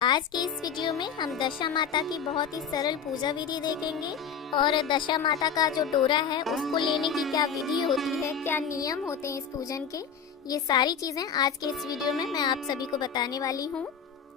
आज के इस वीडियो में हम दशा माता की बहुत ही सरल पूजा विधि देखेंगे और दशा माता का जो डोरा है उसको लेने की क्या विधि होती है, क्या नियम होते हैं इस पूजन के, ये सारी चीजें आज के इस वीडियो में मैं आप सभी को बताने वाली हूँ।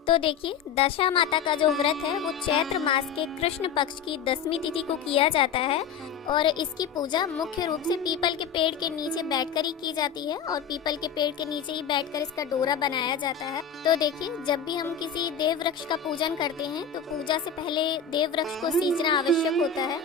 तो देखिए, दशा माता का जो व्रत है वो चैत्र मास के कृष्ण पक्ष की 10वीं तिथि को किया जाता है और इसकी पूजा मुख्य रूप से पीपल के पेड़ के नीचे बैठकर ही की जाती है और पीपल के पेड़ के नीचे ही बैठकर इसका डोरा बनाया जाता है। तो देखिए, जब भी हम किसी देव वृक्ष का पूजन करते हैं तो पूजा से पहले देव वृक्ष को सींचना आवश्यक होता है।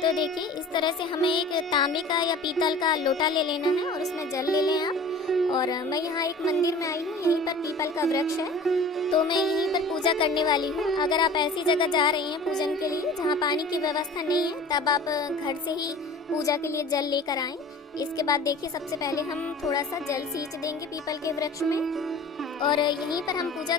तो देखिए, इस तरह से हमें एक तांबे का या पीतल का लोटा ले लेना है और उसमें जल ले लें आप। और मैं यहाँ एक मंदिर में आई हूँ, यहीं पर पीपल का वृक्ष है तो मैं यहीं पर पूजा करने वाली हूँ। अगर आप ऐसी जगह जा रहे हैं पूजन के लिए जहाँ पानी की व्यवस्था नहीं है तब आप घर से ही पूजा के लिए जल लेकर आएं। इसके बाद देखिए, सबसे पहले हम थोड़ा सा जल सींच देंगे पीपल के वृक्ष में और यहीं पर हम पूजा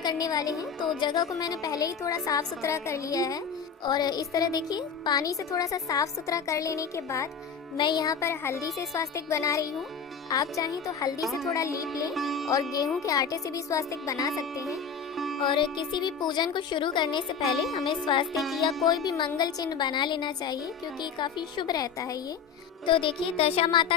करने वाले हैं। तो जगह को मैंने पहले ही थोड़ा साफ सुथरा कर लिया है और इस तरह देखिए, पानी से थोड़ा सा साफ सुथरा कर लेने के बाद मैं यहाँ पर हल्दी से स्वास्तिक बना रही हूँ। आप चाहें तो हल्दी से थोड़ा लीप लें और गेहूं के आटे से भी स्वास्तिक बना सकते हैं। और किसी भी पूजन को शुरू करने से पहले हमें स्वास्तिक या कोई भी मंगल चिन्ह बना लेना चाहिए क्योंकि काफी शुभ रहता है ये। तो देखिए, दशा माता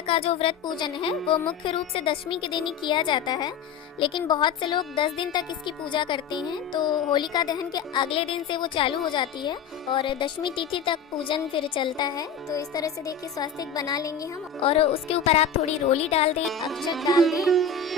का जो व्रत पूजन है वो मुख्य रूप से दशमी के दिन ही किया जाता है, लेकिन बहुत से लोग 10 दिन तक इसकी पूजा करते हैं। तो होलिका दहन के अगले दिन से वो चालू हो जाती है और दशमी तिथि तक पूजन फिर चलता है। तो इस तरह से देखिए, स्वास्तिक बना लेंगे हम और उसके ऊपर आप थोड़ी रोली डाल दें, अक्षत डाल दें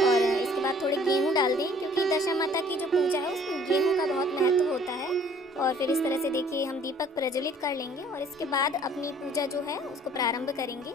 और इसके बाद थोड़े गेहूं डाल दें क्योंकि दशा माता की जो पूजा है उसमें गेहूं का बहुत महत्व होता है। और फिर इस तरह से देखिए, हम दीपक प्रज्वलित कर लेंगे और इसके बाद अपनी पूजा जो है उसको प्रारंभ करेंगे।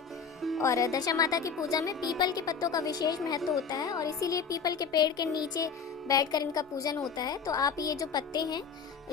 और दशा माता की पूजा में पीपल के पत्तों का विशेष महत्व होता है और इसीलिए पीपल के पेड़ के नीचे बैठकर इनका पूजन होता है। तो आप ये जो पत्ते हैं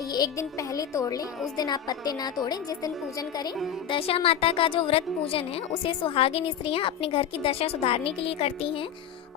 ये एक दिन पहले तोड़ लें, उस दिन आप पत्ते ना तोड़ें जिस दिन पूजन करें। दशा माता का जो व्रत पूजन है उसे सुहागिन स्त्रियां अपने घर की दशा सुधारने के लिए करती हैं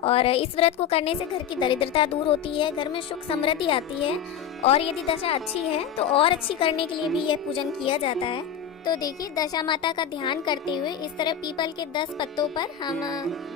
और इस व्रत को करने से घर की दरिद्रता दूर होती है, घर में सुख समृद्धि आती है और यदि दशा अच्छी है तो और अच्छी करने के लिए भी यह पूजन किया जाता है। तो देखिए, दशा माता का ध्यान करते हुए इस तरह पीपल के 10 पत्तों पर हम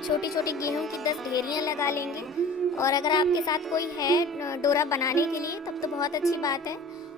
छोटी छोटी गेहूं की 10 ढेरियां लगा लेंगे। और अगर आपके साथ कोई है डोरा बनाने के लिए तब तो बहुत अच्छी बात है,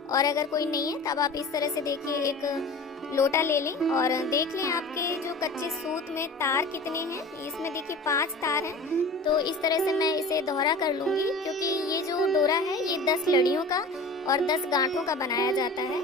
और अगर कोई नहीं है तब आप इस तरह से देखिए एक लोटा ले लें और देख लें आपके जो कच्चे सूत में तार कितने हैं। इसमें देखिए 5 तार हैं। तो इस तरह से मैं इसे दोहरा कर लूँगी क्योंकि ये जो डोरा है ये 10 लड़ियों का और 10 गांठों का बनाया जाता है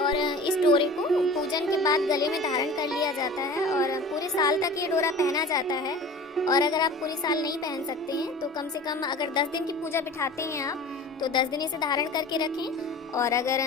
और इस डोरे को पूजन के बाद गले में धारण कर लिया जाता है और पूरे साल तक ये डोरा पहना जाता है। और अगर आप पूरे साल नहीं पहन सकते हैं तो कम से कम अगर 10 दिन की पूजा बिठाते हैं आप तो 10 दिन इसे धारण करके रखें और अगर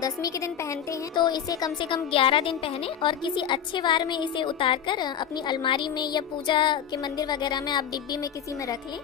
10वीं के दिन पहनते हैं तो इसे कम से कम 11 दिन पहने और किसी अच्छे वार में इसे उतार कर अपनी अलमारी में या पूजा के मंदिर वगैरह में आप डिब्बी में किसी में रख लें।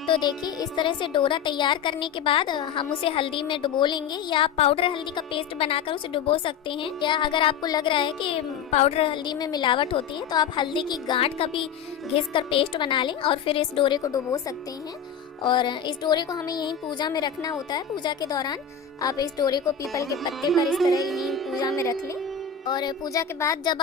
तो देखिए, इस तरह से डोरा तैयार करने के बाद हम उसे हल्दी में डुबो लेंगे या आप पाउडर हल्दी का पेस्ट बनाकर उसे डुबो सकते हैं, या अगर आपको लग रहा है कि पाउडर हल्दी में मिलावट होती है तो आप हल्दी की गांठ का भी घिस कर पेस्ट बना लें और फिर इस डोरे को डुबो सकते हैं। और इस डोरे को हमें यहीं पूजा में रखना होता है। पूजा के दौरान आप इस डोरे को पीपल के पत्ते पर इस तरह यहीं पूजा में रख लें और पूजा के बाद जब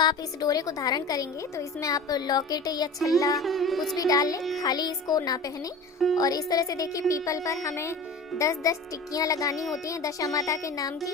आप इस डोरे को धारण करेंगे तो इसमें आप लॉकेट या छल्ला कुछ भी डाल लें, खाली इसको ना पहने। और इस तरह से देखिए, पीपल पर हमें 10-10 टिक्कियां लगानी होती हैं दशा माता के नाम की,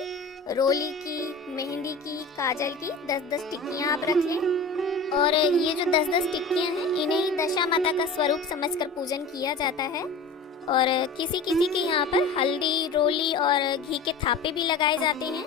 रोली की, मेहंदी की, काजल की 10-10 टिक्कियां आप रख लें। और ये जो 10-10 टिक्कियां हैं इन्हें ही दशा माता का स्वरूप समझकर पूजन किया जाता है। और किसी किसी के यहाँ पर हल्दी, रोली और घी के थापे भी लगाए जाते हैं।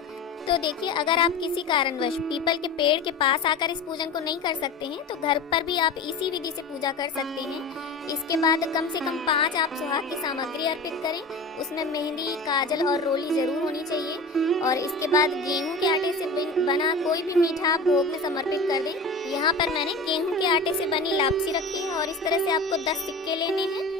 तो देखिए, अगर आप किसी कारणवश पीपल के पेड़ के पास आकर इस पूजन को नहीं कर सकते हैं तो घर पर भी आप इसी विधि से पूजा कर सकते हैं। इसके बाद कम से कम 5 आप सुहाग की सामग्री अर्पित करें, उसमें मेहंदी, काजल और रोली जरूर होनी चाहिए। और इसके बाद गेहूं के आटे से बना कोई भी मीठा आप भोग में समर्पित कर दें। यहाँ पर मैंने गेहूं के आटे से बनी लापसी रखी है और इस तरह से आपको 10 सिक्के लेने हैं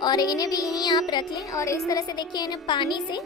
और इन्हें भी यहीं आप रख लें। और इस तरह से देखिए, इन्हें पानी से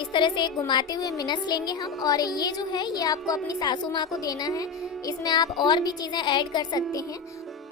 इस तरह से घुमाते हुए मिनस लेंगे हम। और ये जो है ये आपको अपनी सासू माँ को देना है, इसमें आप और भी चीज़ें ऐड कर सकते हैं।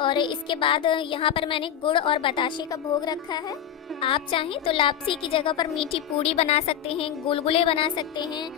और इसके बाद यहाँ पर मैंने गुड़ और बताशे का भोग रखा है। आप चाहें तो लापसी की जगह पर मीठी पूड़ी बना सकते हैं, गुलगुले बना सकते हैं।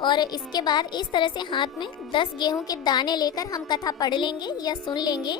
और इसके बाद इस तरह से हाथ में 10 गेहूं के दाने लेकर हम कथा पढ़ लेंगे या सुन लेंगे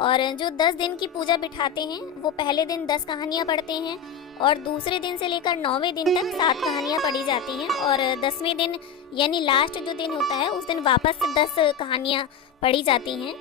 और जो 10 दिन की पूजा बिठाते हैं वो पहले दिन 10 कहानियाँ पढ़ते हैं और दूसरे दिन से लेकर 9वें दिन तक 7 कहानियाँ पढ़ी जाती हैं और 10वें दिन यानी लास्ट जो दिन होता है उस दिन वापस से 10 कहानियाँ पढ़ी जाती हैं।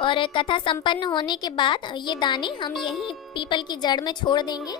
और कथा संपन्न होने के बाद ये दाने हम यहीं पीपल की जड़ में छोड़ देंगे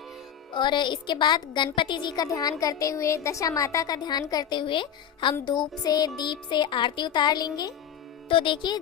और इसके बाद गणपति जी का ध्यान करते हुए, दशा माता का ध्यान करते हुए हम धूप से, दीप से आरती उतार लेंगे। तो देखिए,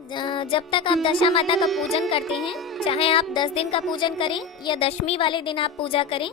जब तक आप दशा माता का पूजन करते हैं, चाहे आप 10 दिन का पूजन करें या दशमी वाले दिन आप पूजा करें,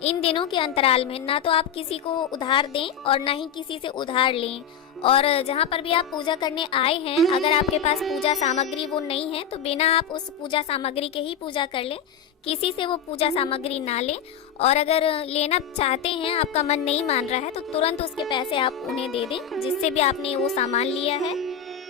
इन दिनों के अंतराल में ना तो आप किसी को उधार दें और ना ही किसी से उधार लें। और जहाँ पर भी आप पूजा करने आए हैं, अगर आपके पास पूजा सामग्री वो नहीं है तो बिना आप उस पूजा सामग्री के ही पूजा कर लें, किसी से वो पूजा सामग्री ना लें। और अगर लेना चाहते हैं, आपका मन नहीं मान रहा है, तो तुरंत उसके पैसे आप उन्हें दे दें जिससे भी आपने वो सामान लिया है।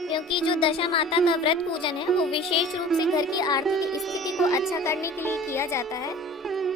क्योंकि जो दशा माता का व्रत पूजन है वो विशेष रूप से घर की आर्थिक स्थिति को अच्छा करने के लिए किया जाता है।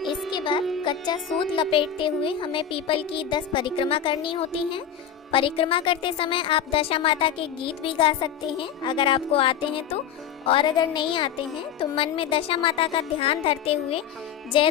इसके बाद कच्चा सूत लपेटते हुए हमें पीपल की 10 परिक्रमा करनी होती हैं। परिक्रमा करते समय आप दशा माता के गीत भी गा सकते हैं अगर आपको आते हैं तो, और अगर नहीं आते हैं तो मन में दशा माता का ध्यान धरते हुए जय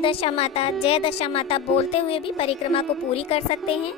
दशा माता बोलते हुए भी परिक्रमा को पूरी कर सकते हैं।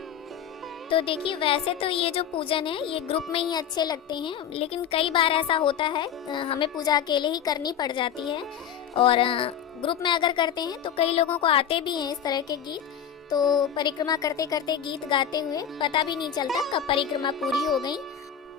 तो देखिए, वैसे तो ये जो पूजन है ये ग्रुप में ही अच्छे लगते हैं, लेकिन कई बार ऐसा होता है हमें पूजा अकेले ही करनी पड़ जाती है और ग्रुप में अगर करते हैं तो कई लोगों को आते भी हैं इस तरह के गीत। तो परिक्रमा करते करते गीत गाते हुए पता भी नहीं चलता कब परिक्रमा पूरी हो गई।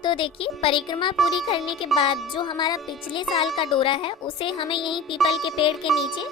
तो देखिए, परिक्रमा पूरी करने के बाद जो हमारा पिछले साल का डोरा है उसे हमें यहीं पीपल के पेड़ के नीचे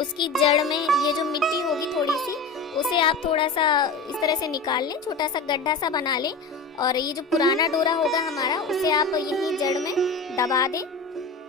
उसकी जड़ में ये जो मिट्टी होगी थोड़ी सी, उसे आप थोड़ा सा इस तरह से निकाल लें, छोटा सा गड्ढा सा बना लें और ये जो पुराना डोरा होगा हमारा उसे आप यहीं जड़ में दबा दें।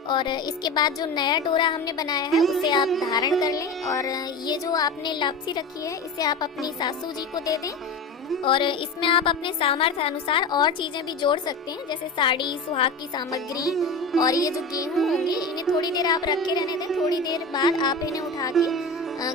और इसके बाद जो नया डोरा हमने बनाया है उसे आप धारण कर लें और ये जो आपने लापसी रखी है इसे आप अपनी सासू जी को दे दें। और इसमें आप अपने सामर्थ्य अनुसार और चीज़ें भी जोड़ सकते हैं, जैसे साड़ी, सुहाग की सामग्री और ये जो गेहूँ होंगे इन्हें थोड़ी देर आप रखे रहने दें। थोड़ी देर बाद आप इन्हें उठा के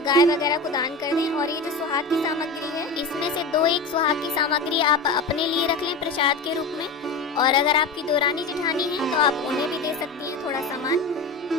गाय वगैरह को दान कर दें। और ये जो सुहाग की सामग्री है इसमें से 2-1 सुहाग की सामग्री आप अपने लिए रख लें प्रसाद के रूप में, और अगर आपकी देवरानी जेठानी है तो आप उन्हें भी दे सकती हैं थोड़ा सामान।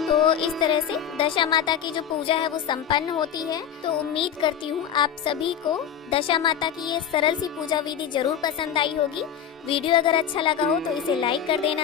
तो इस तरह से दशा माता की जो पूजा है वो संपन्न होती है। तो उम्मीद करती हूँ आप सभी को दशा माता की ये सरल सी पूजा विधि जरूर पसंद आई होगी। वीडियो अगर अच्छा लगा हो तो इसे लाइक कर देना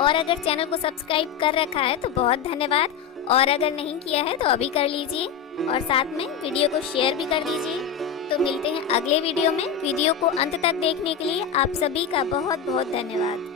और अगर चैनल को सब्सक्राइब कर रखा है तो बहुत धन्यवाद, और अगर नहीं किया है तो अभी कर लीजिए और साथ में वीडियो को शेयर भी कर दीजिए। तो मिलते हैं अगले वीडियो में। वीडियो को अंत तक देखने के लिए आप सभी का बहुत बहुत धन्यवाद।